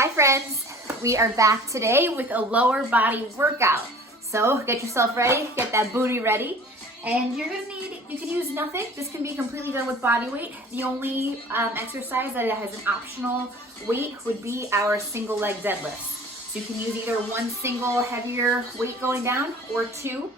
Hi friends, we are back today with a lower body workout. So get yourself ready, get that booty ready, and you're gonna need, you can use nothing. This can be completely done with body weight. The only exercise that has an optional weight would be our single leg deadlifts. So you can use either one single heavier weight going down or two,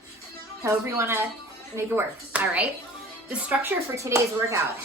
however you wanna make it work, all right? The structure for today's workout.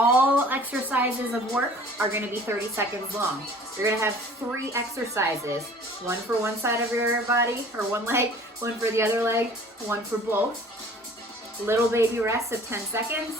All exercises of work are gonna be 30 seconds long. You're gonna have 3 exercises, one for one side of your body, or one leg, one for the other leg, one for both. Little baby rest of 10 seconds,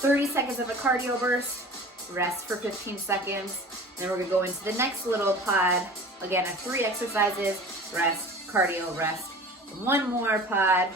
30 seconds of a cardio burst, rest for 15 seconds. Then we're gonna go into the next little pod. Again, 3 exercises, rest, cardio, rest. One more pod,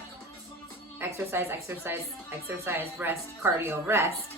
exercise, exercise, exercise, rest, cardio, rest.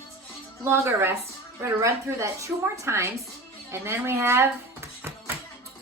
Longer rest. We're gonna run through that 2 more times, and then we have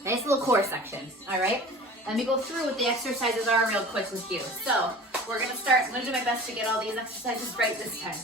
a nice little core section. All right, let me go through what the exercises are real quick with you. So we're gonna start. I'm gonna do my best to get all these exercises right this time.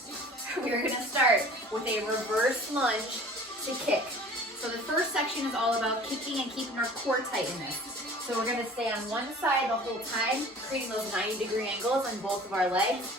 We're gonna start with a reverse lunge to kick. So the first section is all about kicking and keeping our core tight in this. So we're gonna stay on one side the whole time, creating those 90-degree angles on both of our legs.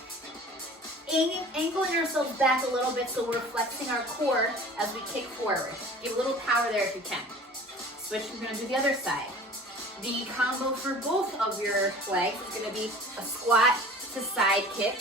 Angling ourselves back a little bit so we're flexing our core as we kick forward. Give a little power there if you can. Switch, we're gonna do the other side. The combo for both of your legs is gonna be a squat to side kick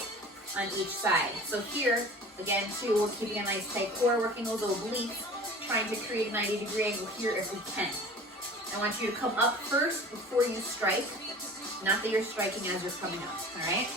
on each side. So here, again, too, we're keeping a nice tight core, working those obliques, trying to create a 90-degree angle here if we can. I want you to come up first before you strike, not that you're striking as you're coming up, all right?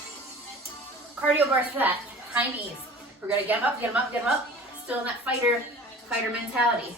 Cardio burst for that, high knees. We're gonna get them up, get them up, get them up. Still in that fighter mentality.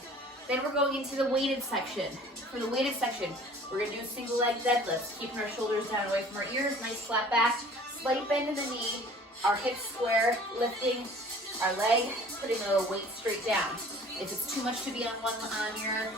Then we're going into the weighted section. For the weighted section, we're gonna do single leg deadlifts, keeping our shoulders down away from our ears, nice flat back, slight bend in the knee, our hips square, lifting our leg, putting the weight straight down. If it's too much to be on your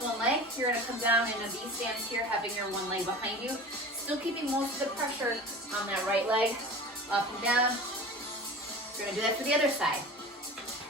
one leg, you're gonna come down in a V stance here, having your one leg behind you, still keeping most of the pressure on that right leg. Up and down. We're gonna do that for the other side.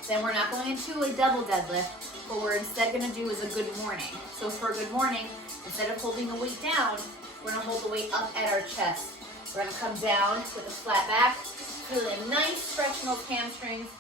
Then we're not going into a double deadlift. What we're instead gonna do is a good morning. So for a good morning, instead of holding the weight down, we're gonna hold the weight up at our chest. We're gonna come down with a flat back, feeling a nice stretch in those hamstrings,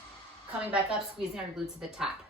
coming back up, squeezing our glutes at the top.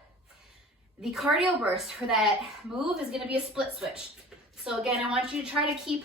The cardio burst for that move is gonna be a split switch. So again, I want you to try to keep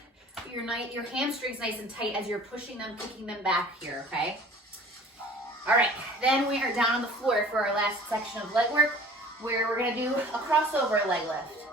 your hamstrings nice and tight as you're pushing them, kicking them back here, okay? All right, then we are down on the floor for our last section of leg work, where we're gonna do a crossover leg lift.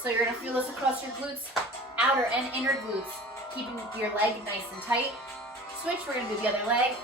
So you're gonna feel this across your glutes, outer and inner glutes, keeping your leg nice and tight. Switch, we're gonna do the other leg,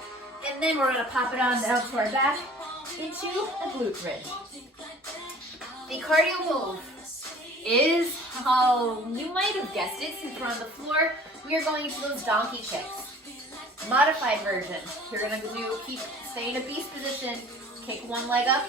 and then we're gonna pop it on down to our back into a glute bridge. The cardio move is, you might have guessed it since we're on the floor, we are going into those donkey kicks. Modified version. You're gonna stay in a beast position, kick one leg up,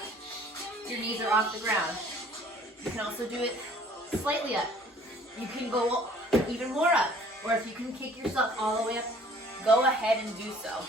your knees are off the ground. You can also do it slightly up. You can go even more up, or if you can kick yourself all the way up, go ahead and do so.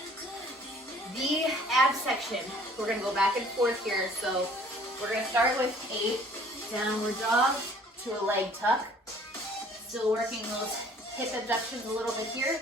The ab section, we're gonna go back and forth here, so we're gonna start with a downward dog to a leg tuck. Still working those hip abductions a little bit here.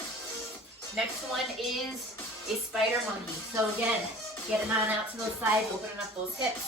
Next one is a spider monkey. So again, getting on out to those sides, opening up those hips.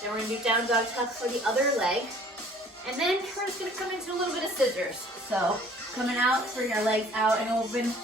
Then we're gonna do down dog tuck for the other leg. And then we're just gonna come into a little bit of scissors. So coming out, bring our legs out and open.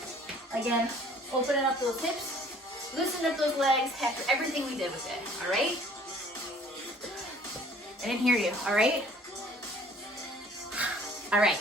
Again, opening up those hips, loosening up those legs after everything we did with it, all right? I didn't hear you, all right? All right,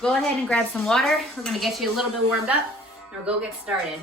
go ahead and grab some water. We're gonna get you a little bit warmed up, and we'll go get started.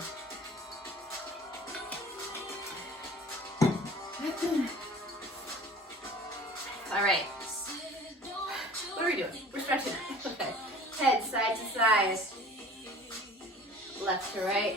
All right, what are we doing? We're stretching. Okay, head side to side, left to right.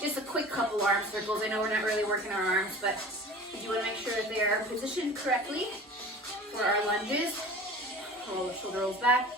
Just a quick couple arm circles. I know we're not really working our arms, but you wanna make sure that they are positioned correctly. For our lunges, roll the shoulder rolls back.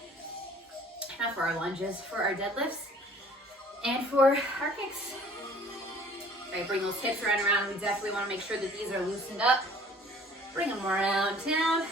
Not for our lunges, for our deadlifts. And for our kicks. All right, bring those hips right around. We definitely want to make sure that these are loosened up. Bring them around town.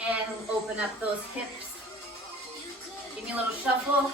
And open up those hips. Give me a little shuffle,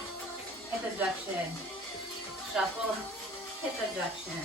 hip abduction. Shuffle, hip abduction.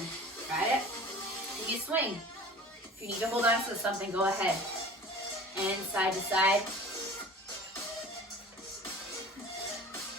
Got it? Give me a swing. If you need to hold on to something, go ahead. And side to side.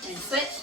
And switch.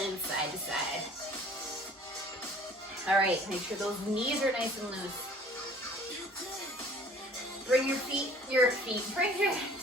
And side to side. All right, make sure those knees are nice and loose. Bring bring your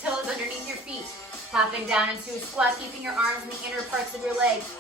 toes underneath your feet. Popping down into a squat, keeping your arms in the inner parts of your legs.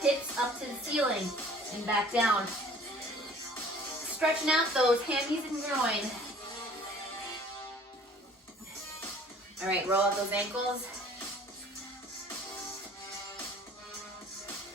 Hips up to the ceiling and back down. Stretching out those hammies and groin. All right, roll out those ankles.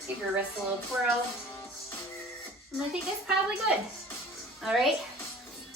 Give your wrists a little twirl. And I think that's probably good. All right,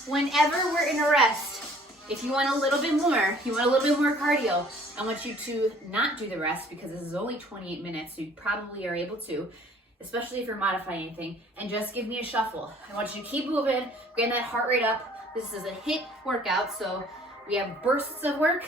whenever we're in a rest, if you want a little bit more, cardio, I want you to not do the rest because this is only 28 minutes, so you probably are able to, especially if you're modifying anything, and just give me a shuffle. I want you to keep moving, getting that heart rate up. This is a HIIT workout, so we have bursts of work,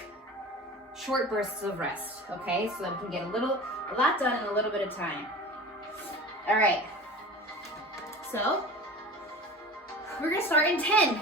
short bursts of rest, okay? So that we can get a lot done in a little bit of time. All right, so we're gonna start in 10.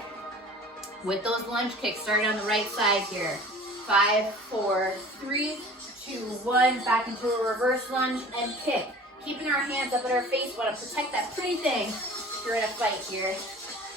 With those lunge kicks, starting on the right side here. 5, 4, 3, 2, 1. Back into a reverse lunge and kick. Keeping our hands up at our face. Want to protect that pretty thing if you're in a fight here.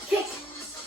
Kick.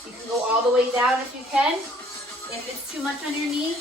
You can go all the way down if you can. If it's too much on your knee,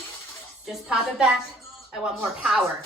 just pop it back. I want more power.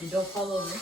And don't fall over.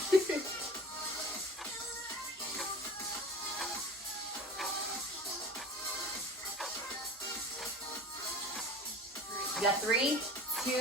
You got 3, 2,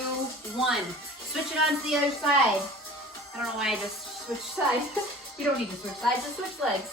1. Switch it on to the other side. I don't know why I just switched sides. You don't need to switch sides, just switch legs.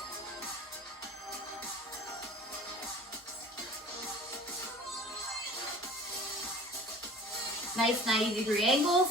Nice 90-degree angles.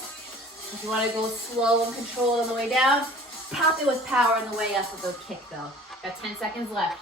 If you want to go slow and controlled on the way down, pop it with power on the way up with a kick though. Got 10 seconds left.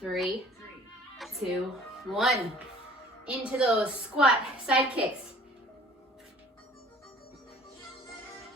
3, 2, 1. Into those squat side kicks.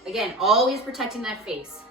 Again, always protecting that face.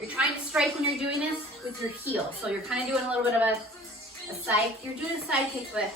You're trying to strike when you're doing this with your heel. So you're kind of doing a little bit of a side, you're doing a side kick, but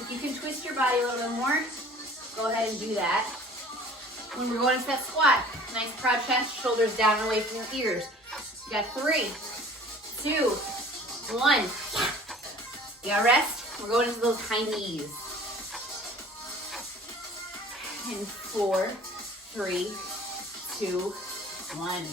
if you can twist your body a little bit more, go ahead and do that. When we're going into that squat, nice proud chest, shoulders down and away from your ears. You got 3, 2, 1. You got rest. We're going into those high knees. And 4, 3, 2, 1.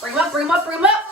Bring them up, bring them up, bring them up.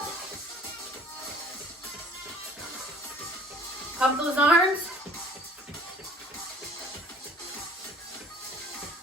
Pump those arms.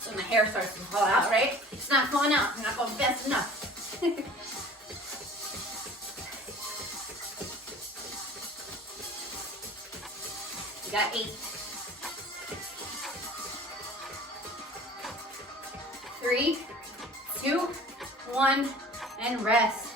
So my hair starts to fall out, right? It's not falling out. I'm not going fast enough. You got 8. 3, 2, 1, and rest.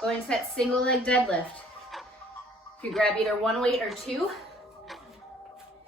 Go into that single leg deadlift. You grab either one weight or 2.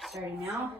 Starting now.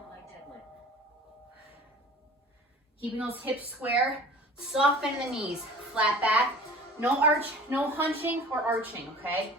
Keeping those hips square, soft bend in the knees, flat back. No arch, no hunching or arching, okay?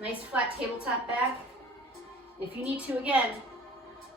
Nice flat tabletop back. If you need to, again,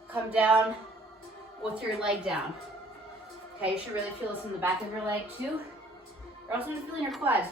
come down with your leg down. Okay, you should really feel this in the back of your leg too. You're also gonna feel in your quads.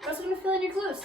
You're also gonna feel in your glutes.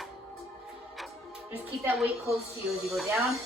Just keep that weight close to you as you go down.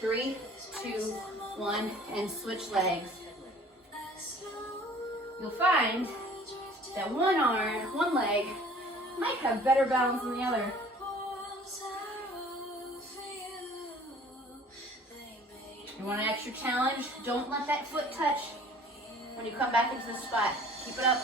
3, 2, 1, and switch legs. You'll find that one leg might have better balance than the other. You want an extra challenge? Don't let that foot touch when you come back into the spot. Keep it up.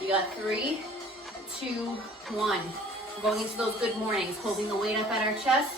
You got 3, 2, 1. We're going into those good mornings, holding the weight up at our chest,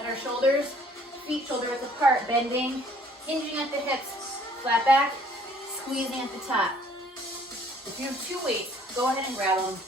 at our shoulders, feet shoulder width apart, bending, hinging at the hips, flat back, squeezing at the top. If you have 2 weights, go ahead and grab them.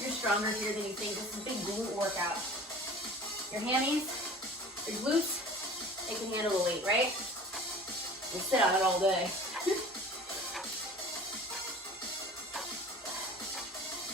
You're stronger here than you think. This is a big glute workout. Your hammies, your glutes, they can handle the weight, right? We'll sit on it all day.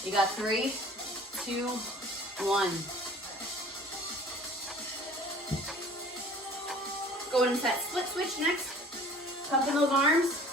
You got 3, 2, 1. Going into that split switch next. Pumping those arms.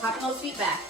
Popping those feet back.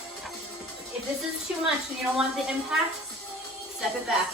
If this is too much and you don't want the impact, step it back.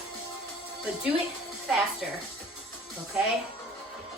But do it faster, okay?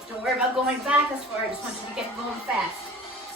Don't worry about going back as far. I just want you to get going fast.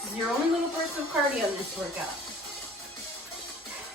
This is your only little burst of cardio in this workout.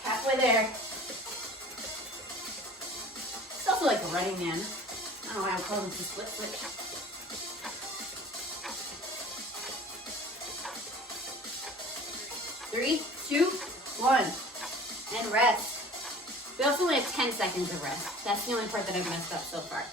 Halfway there. It's also like a running man. I don't know why I'm calling this a split switch. Three, 2, 1, and rest. We also only have 10 seconds of rest. That's the only part that I've messed up so far.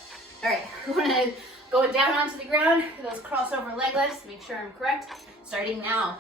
All right, we're gonna go down onto the ground for those crossover leg lifts. Make sure I'm correct. Starting now.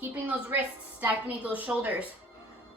Keeping those wrists stacked beneath those shoulders.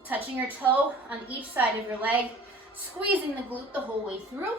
Touching your toe on each side of your leg. Squeezing the glute the whole way through.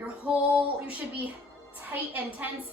You should be tight and tense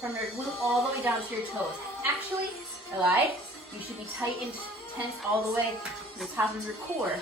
from your glute all the way down to your toes. Actually, I lied. You should be tight and tense all the way to the top of your core,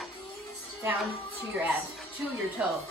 down to your abs, to your toe.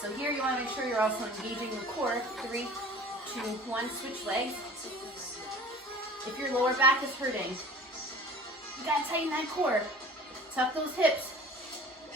So here you want to make sure you're also engaging the core. 3, 2, 1, switch legs. If your lower back is hurting, you gotta tighten that core. Tuck those hips.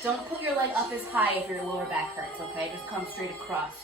Don't put your leg up as high if your lower back hurts, okay? Just come straight across.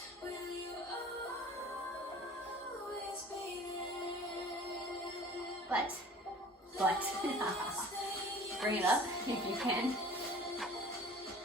But, bring it up if you can.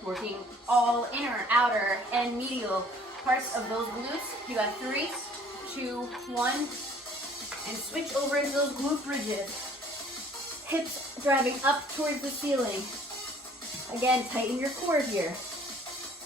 Working all inner, outer, and medial parts of those glutes. You got 3, 2, 1, and switch over into those glute bridges. Hips driving up towards the ceiling. Again, tighten your core here.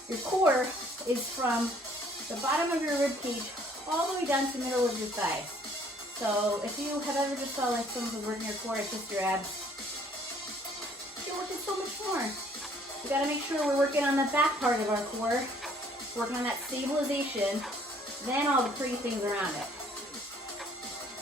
Your core is from the bottom of your rib cage all the way down to the middle of your thigh. So if you have ever just felt like someone was working your core, it's just your abs. You're working so much more. We gotta make sure we're working on the back part of our core, working on that stabilization, then all the pretty things around it.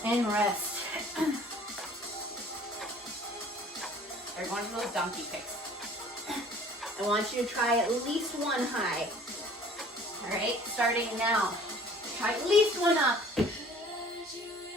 And rest. We're going for those donkey kicks. I want you to try at least one high. All right, starting now. Try at least one up.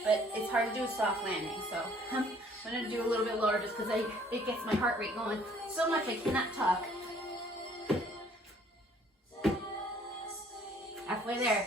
But it's hard to do a soft landing, so I'm gonna do a little bit lower just because it gets my heart rate going so much I cannot talk. Halfway there.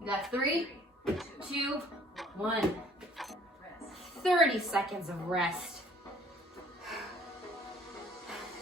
You got 3, 2, 1. 30 seconds of rest.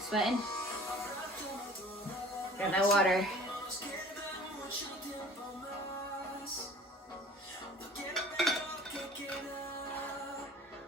Sweating? Grab that water.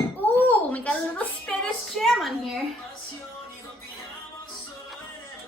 Ooh, we got a little Spanish jam on here.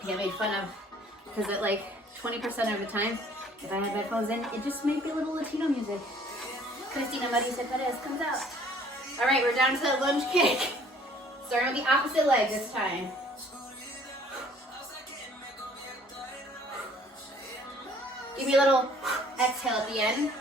I get made fun of because at like 20% of the time, if I have headphones in, it just might be a little Latino music. Cristina Marisa Perez comes out. All right, we're down to the lunge kick. Starting with the opposite leg this time. Give me a little exhale at the end.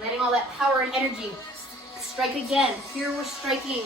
Letting all that power and energy. Strike again. Here we're striking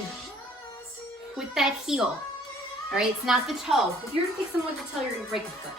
with that heel. All right, it's not the toe. If you're gonna kick someone with the toe, you're gonna break the foot.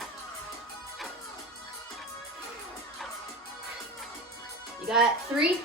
You got 3,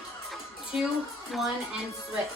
2, 1, and switch.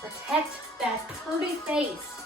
Protect that pretty face.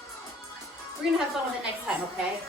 We're gonna have fun with it next time, okay?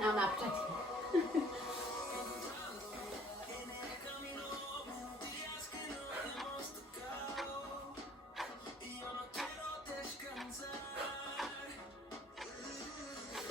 No, I'm not protecting.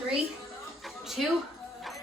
3, 2,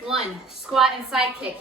1. Squat and side kick.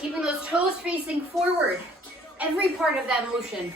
Keeping those toes facing forward. Every part of that motion.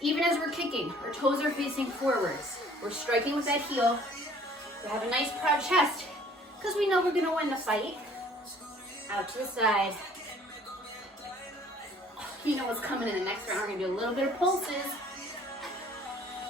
Even as we're kicking, our toes are facing forward. We're striking with that heel. We have a nice proud chest because we know we're gonna win the fight. Out to the side. You know what's coming in the next round. We're gonna do a little bit of pulses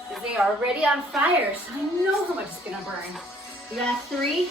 because they are already on fire. So I know how much it's gonna burn. We got 3,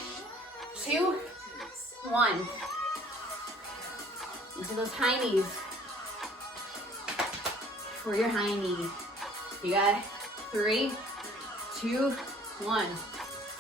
2, 1. Into those high knees. For your high knee. You got 3, 2, 1.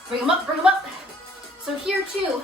Bring them up, bring them up. So here too,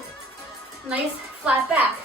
nice flat back.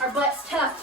Our butt's tucked.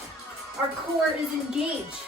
Our core is engaged.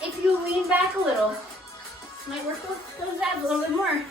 If you lean back a little, might work those abs a little bit more.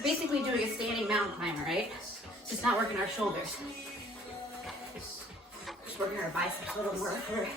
Basically doing a standing mountain climber, right? Just not working our shoulders. Just working our biceps a little more. We're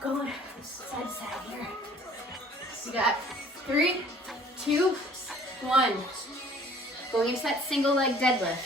going side to side here. We got 3, 2, 1. Going into that single leg deadlift.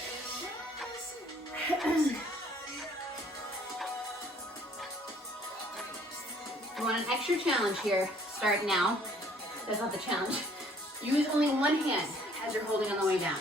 You want an extra challenge here. Start now. That's not the challenge. Use only one hand as you're holding on the way down.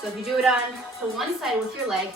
So if you do it on the one side with your leg,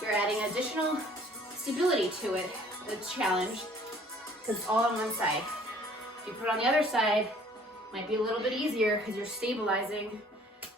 you're adding additional stability to it, the challenge, because it's all on one side. If you put it on the other side, it might be a little bit easier because you're stabilizing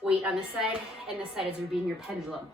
weight on this side, and this side is being your pendulum.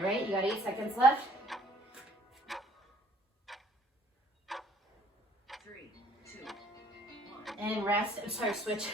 All right, you got 8 seconds left. 3, 2, 1. And rest. I'm sorry, switch.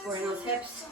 Squaring those hips.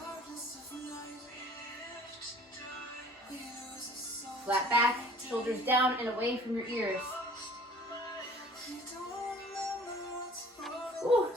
Flat back, shoulders down and away from your ears. Ooh.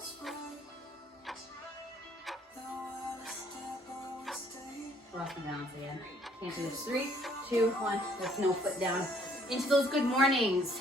Lost my balance again. Can't do this. 3, 2, 1. That's no foot down. Into those good mornings.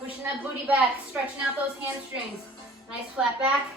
Pushing that booty back, stretching out those hamstrings. Nice flat back.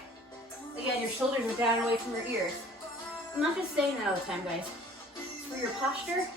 Again, your shoulders are down and away from your ears. I'm not just saying that all the time, guys. It's for your posture.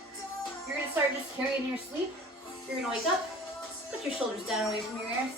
You're gonna start just carrying your sleep. You're gonna wake up, put your shoulders down and away from your ears.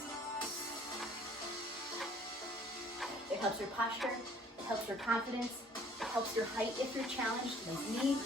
It helps your posture. It helps your confidence. It helps your height if you're challenged, like me.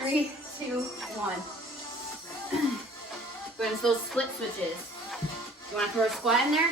3, 2, 1. Go into those split switches. You wanna throw a squat in there?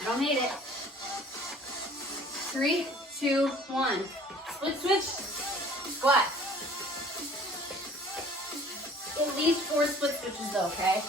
I don't hate it. 3, 2, 1. Split switch, squat. At least 4 split switches though, okay?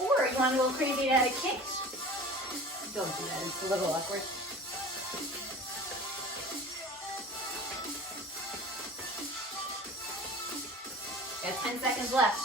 Or you want to go crazy and add a kick? Don't do that, it's a little awkward. Got 10 seconds left.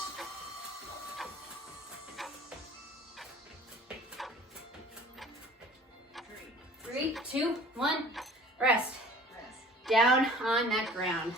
3, 2, 1. Rest. Down on that ground.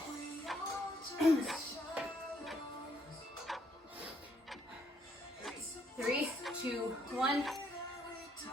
3, 2, 1.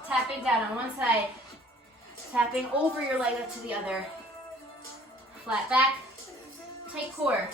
Tapping down on one side. Tapping over your leg up to the other. Flat back. Tight core.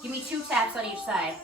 Give me 2 taps on each side.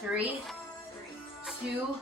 Three, 2,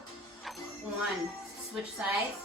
1. Switch sides.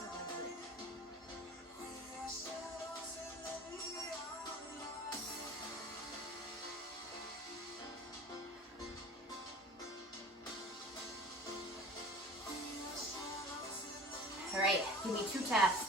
All right, give me 2 taps.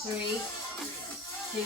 Three, 2,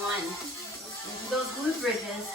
1. Into those glute bridges.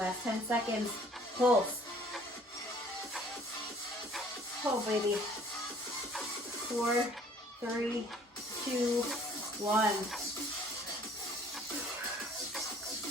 Last 10 seconds. Pulse. Oh, baby. 4, 3, 2, 1.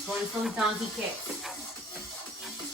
Going to those donkey kicks.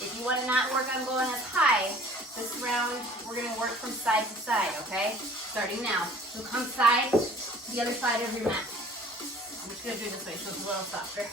If you want to not work on going as high, this round we're going to work from side to side, okay? Starting now. So come side to the other side of your mat. I'm just going to do it this way so it's a little softer.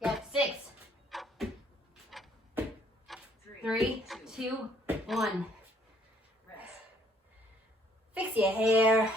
Yep, 6, 3, 2, 1. Rest. Fix your hair.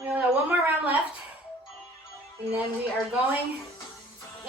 We only got one more round left. And then we are going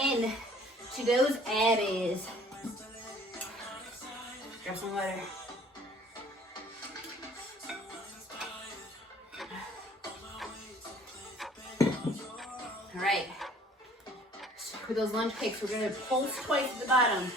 in to those abbies. Grab some water. All right. For those lunge kicks, we're gonna pulse twice at the bottom.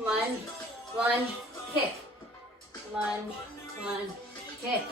Lunge, lunge, kick. Lunge, lunge, kick.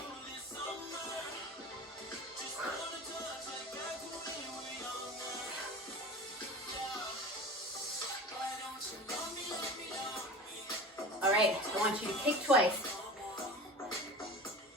All right, I want you to kick twice.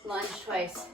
Lunge twice.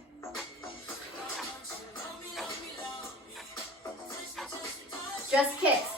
Just kicks.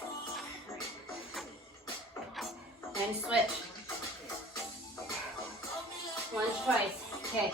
And switch. Lunge twice. Kick.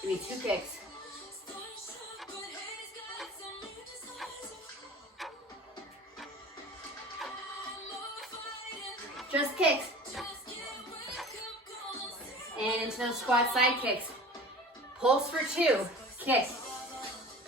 Give me 2 kicks. Just kicks. And into those squat side kicks. Pulse for 2. Kick.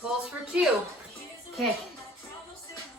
Pulse for 2. Kick.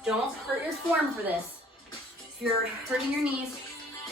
Don't hurt your form for this. If you're hurting your knees,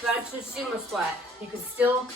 go out to a sumo squat. You can still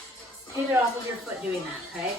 pivot off of your foot doing that, okay?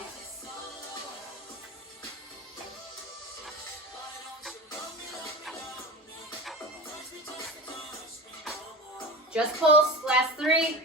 Just pulse. Last 3,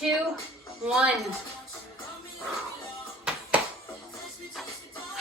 2, 1.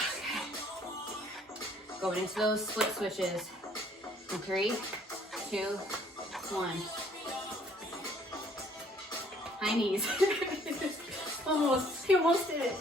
Okay. Going into those split switches. In 3, 2, 1. High knees. Almost. He almost did it.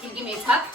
Can you give me a tuck?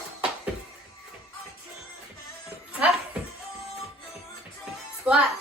Tuck. Squat.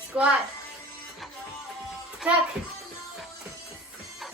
Squat. Tuck.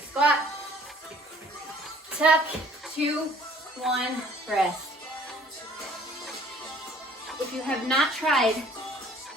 Squat. Tuck. 2, 1, rest. If you have not tried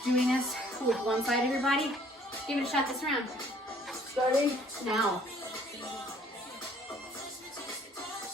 doing this with one side of your body, give it a shot this round. Starting now.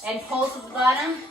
And pulse at the bottom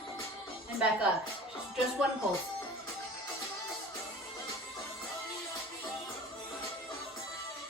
and back up. Just one pulse.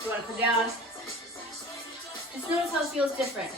You want to come down. Just notice how it feels different.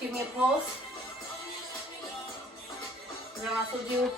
Give me a pulse. We're going to also do,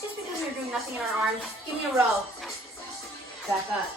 just because we're doing nothing in our arms, give me a row. Back up.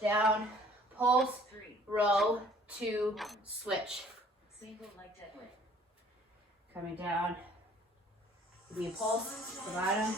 Down, pulse, 3. row, 2, switch. Single leg deadlift. Coming down. Give me a pulse at the bottom.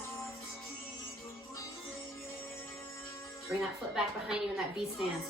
Bring that foot back behind you in that V stance.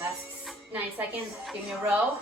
Last 9 seconds. Give me a row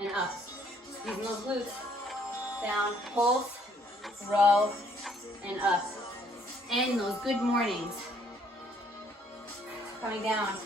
and up. Squeezing those glutes. Down, pulse, row, and up. And those good mornings. Coming down.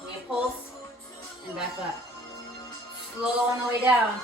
Give me a pulse and back up. Slow on the way down.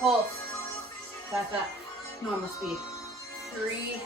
Pulse. Back up. Normal speed. 3,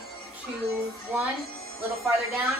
2, 1. A little farther down.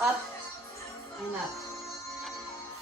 Up and up.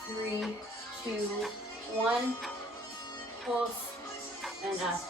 3, 2, 1. Pulse and up.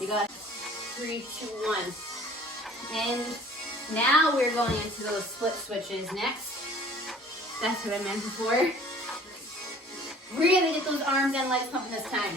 You got 3, 2, 1. And now we're going into those split switches next. That's what I meant before. Really get those arms and legs pumping this time.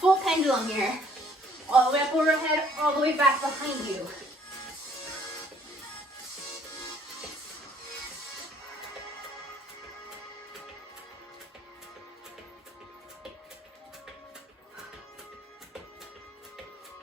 Full pendulum here. All the way up overhead, all the way back behind you.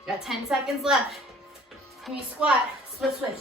Got 10 seconds left. Can you squat, split switch?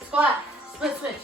Squat, split switch.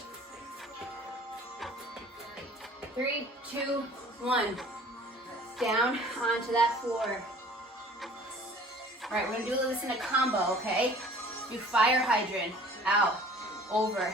3, 2, 1. Down onto that floor. All right, we're gonna do this in a combo, okay? Do fire hydrant, out, over.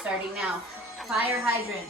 Starting now. Fire hydrant,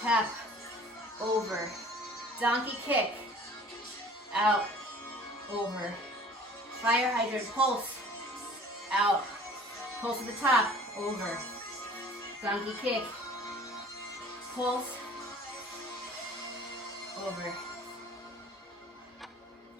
tap, over. Donkey kick, out, over. Fire hydrant, pulse, out. Pulse at the top, over. Donkey kick, pulse, over.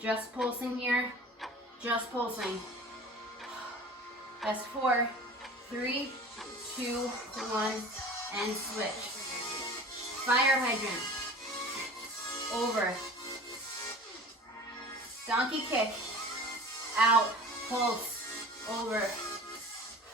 Just pulsing here, just pulsing. That's 4, 3, 2, 1, and switch. Fire hydrant, over. Donkey kick, out, pulse, over.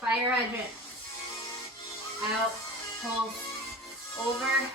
Fire hydrant, out, pulse, over.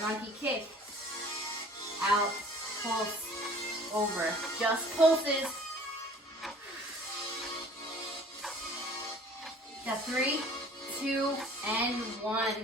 Donkey kick, out, pulse, over. Just pulses. Got 3, 2, and 1.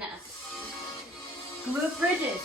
Glute bridges.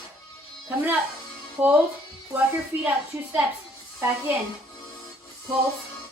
Coming up. Hold. Walk your feet out 2 steps. Back in. Pulse.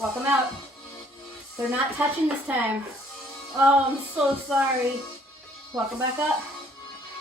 Walk them out. They're not touching this time. Oh, I'm so sorry. Walk them back up.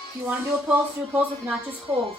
If you want to do a pulse, do a pulse. If not, just hold.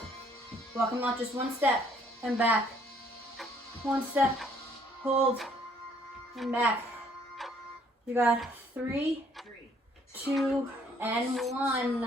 Walk them out just 1 step and back. 1 step, hold, and back. You got 3, 2, and 1.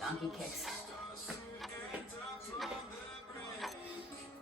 Donkey kicks.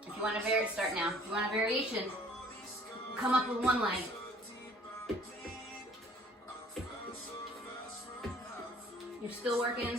If you want to start now. If you want a variation, come up with 1 leg. You're still working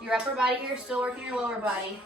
your upper body here, still working your lower body.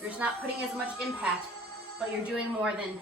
You're just not putting as much impact, but you're doing more than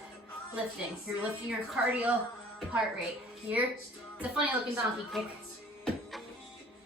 lifting. You're lifting your cardio heart rate. Here, it's a funny looking donkey kick,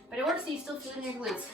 but it works so you still feel it in your glutes.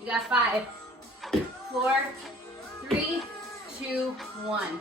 You got 5, 4, 3, 2, 1.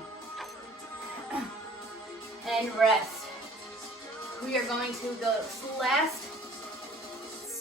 And rest. We are going to go last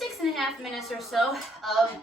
6.5 minutes or so of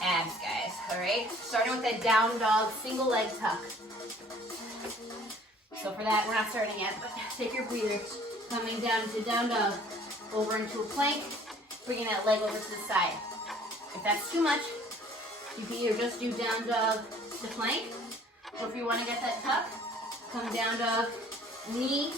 abs, guys. All right, starting with that down dog single leg tuck. So for that, we're not starting yet, but take your breather. Coming down to down dog, over into a plank, bringing that leg over to the side. If that's too much, you can either just do down dog to plank, or if you want to get that tuck, come down dog, knee,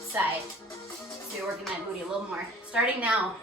side. So you're working that booty a little more. Starting now.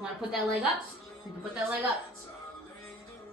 Want to put that leg up? You can put that leg up,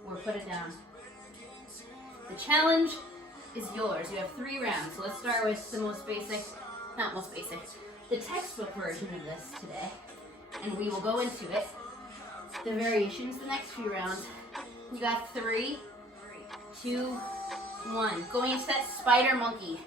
or put it down. The challenge is yours. You have 3 rounds. So let's start with the most basic, not most basic, the textbook version of this today. And we will go into it. The variations, the next few rounds. You got 3, 2, 1. Going into that spider monkey,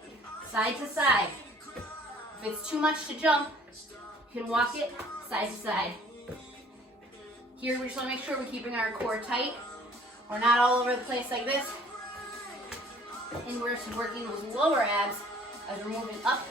side to side. If it's too much to jump, you can walk it side to side. Here, we just want to make sure we're keeping our core tight. We're not all over the place like this. And we're just working those lower abs as we're moving up,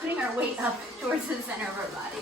putting our weight up towards the center of our body.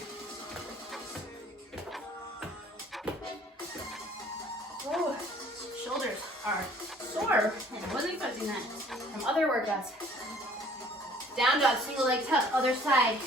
Oh, shoulders are sore, and I wasn't expecting that from other workouts. Down dog, single leg tuck, other side.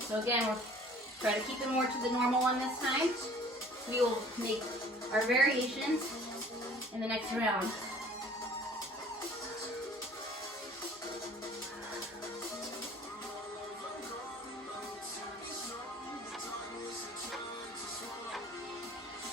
So again, we're Try to keep it more to the normal one this time. We will make our variations in the next round.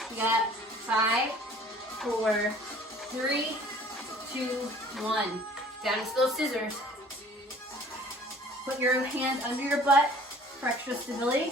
We got 5, 4, 3, 2, 1. Down into those scissors. Put your hands under your butt for extra stability,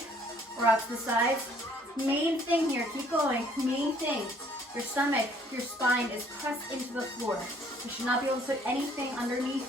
or out to the sides. Main thing here, keep going. Main thing, your stomach, your spine is pressed into the floor. You should not be able to put anything underneath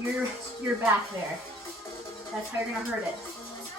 your back there. That's how you're gonna hurt it.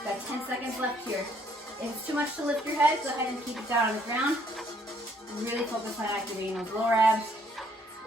Got 10 seconds left here. If it's too much to lift your head, go ahead and keep it down on the ground. Really focus on activating those lower abs,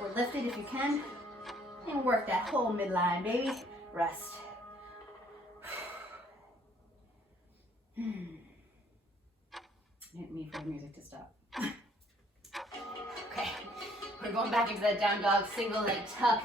or lift it if you can, and work that whole midline, baby. Rest. Didn't mean for the music to stop. Okay, we're going back into that down dog single leg tuck.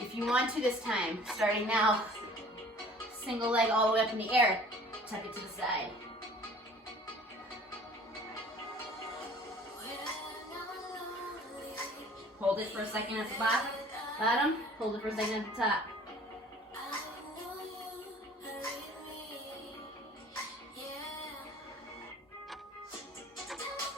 If you want to this time, starting now, single leg all the way up in the air, tuck it to the side. Hold it for a second at the bottom, hold it for a second at the top.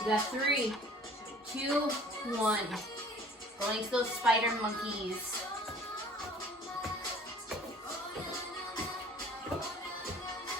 You got 3, 2, 1. Going to those spider monkeys.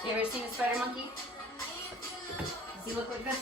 You ever seen a spider monkey? Does he look like this?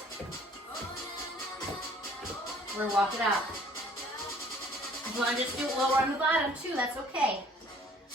We're walking out. If you want to just do it lower on the bottom too, that's okay.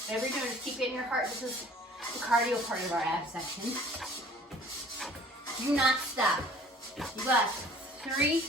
Whatever you're doing, just keep getting your heart. This is the cardio part of our ab section. Do not stop. You got 3,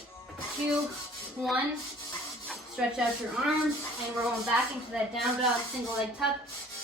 2, 1. Stretch out your arms, and we're going back into that down dog single leg tuck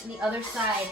on the other side.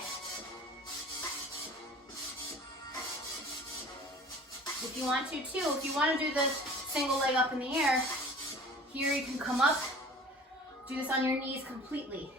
If you want to too, if you want to do the single leg up in the air, here you can come up, do this on your knees completely.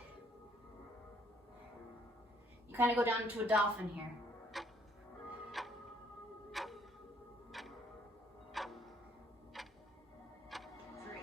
You kind of go down into a dolphin here.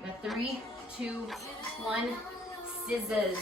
Got 3, 2, 1, scissors.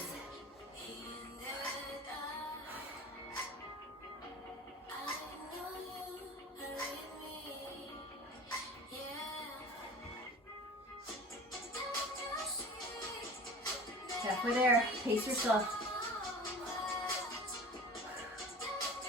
Halfway there, pace yourself.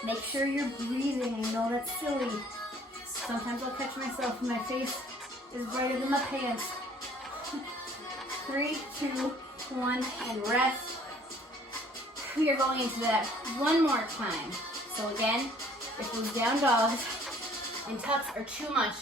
Make sure you're breathing. I know that's silly. Sometimes I'll catch myself and my face is brighter than my pants. 3, 2, 1, and rest. We are going into that one more time. So again, if those down dogs and tucks are too much,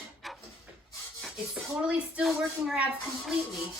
it's totally still working your abs completely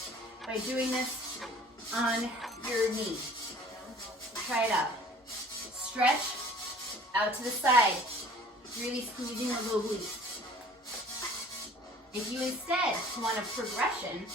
by doing this on your knee. Try it out. Stretch out to the side, really squeezing those obliques. If you instead want a progression,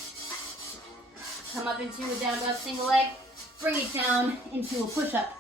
come up into a down dog single leg, bring it down into a push-up,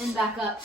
and back up.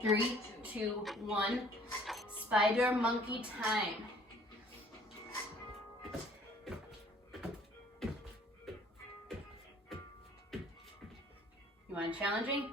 Three, 2, 1. Spider monkey time. You want it challenging?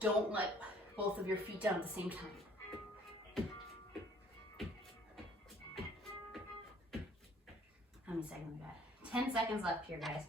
Don't let both of your feet down at the same time. How many seconds we got? 10 seconds left here, guys.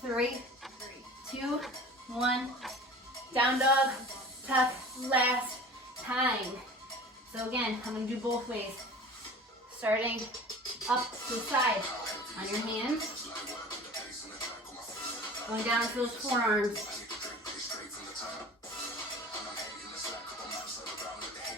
Three, 2, 1. Down dog, tuck, last time. So again, I'm gonna do both ways. Starting up to the side on your hands. Going down to those forearms.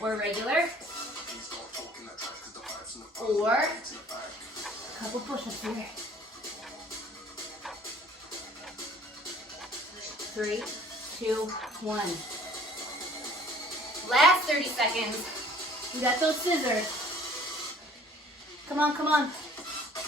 Or regular. Or a couple push-ups here. 3, 2, 1. Last 30 seconds. You got those scissors. Come on, come on.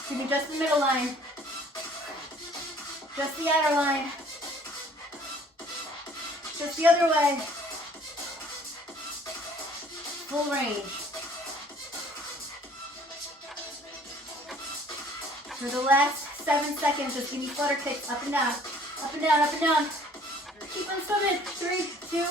Give me just the middle line. Just the outer line. Just the other way. Full range. For the last 7 seconds, just give me flutter kicks up and down, up and down, up and down. Keep on swimming. 3, 2,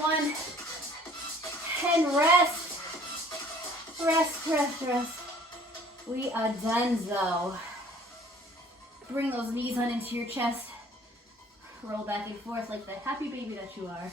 1. And rest. Rest, rest, rest. We are done, though. Bring those knees on into your chest. Roll back and forth like the happy baby that you are.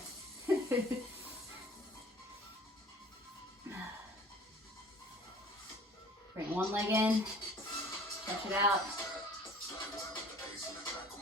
Bring one leg in. Stretch it out.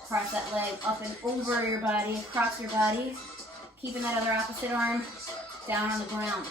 Cross that leg up and over your body, across your body. Keeping that other opposite arm down on the ground.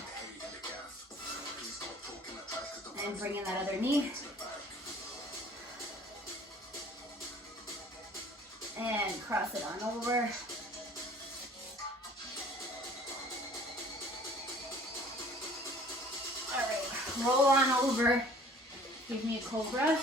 And bring in that other knee. And cross it on over. All right, roll on over. Give me a cobra.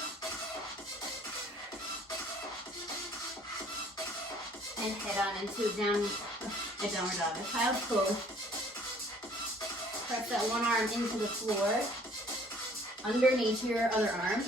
And head on into a downward dog, a child's pose. Press that one arm into the floor, underneath your other arm.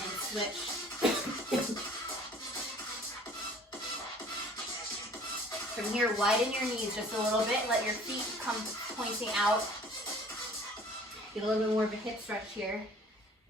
And switch. From here, widen your knees just a little bit. Let your feet come pointing out. Get a little bit more of a hip stretch here.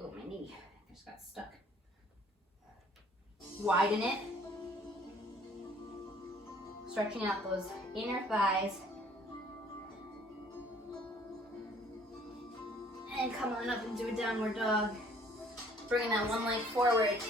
Oh, my knee just got stuck. Widen it. Stretching out those inner thighs. And come on up into a downward dog. Bringing that one leg forward.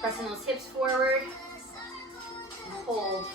Pressing those hips forward. And hold.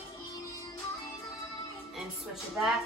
And switch it back.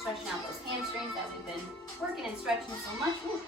Stretching out those hamstrings that we've been working and stretching so much. Woo.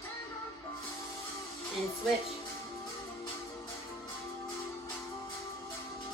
And switch.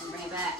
And bring it back.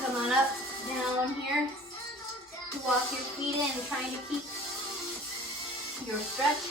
Come on up, down here. Walk your feet in, trying to keep your stretch.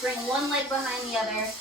Bring one leg behind the other.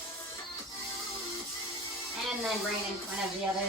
And then bring it in front of the other.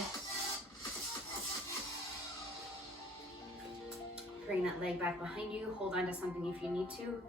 Bring that leg back behind you. Hold on to something if you need to.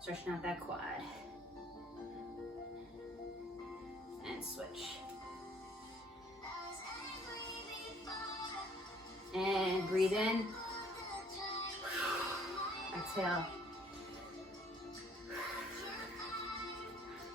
Stretching out that quad. And switch. And breathe in. Exhale.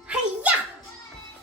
Hi-ya!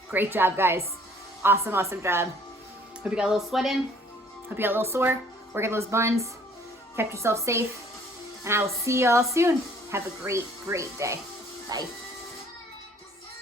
Great job, guys. Awesome, awesome job. Hope you got a little sweat in. Hope you got a little sore. Work at those buns. Kept yourself safe. And I will see you all soon. Have a great, great day. Bye.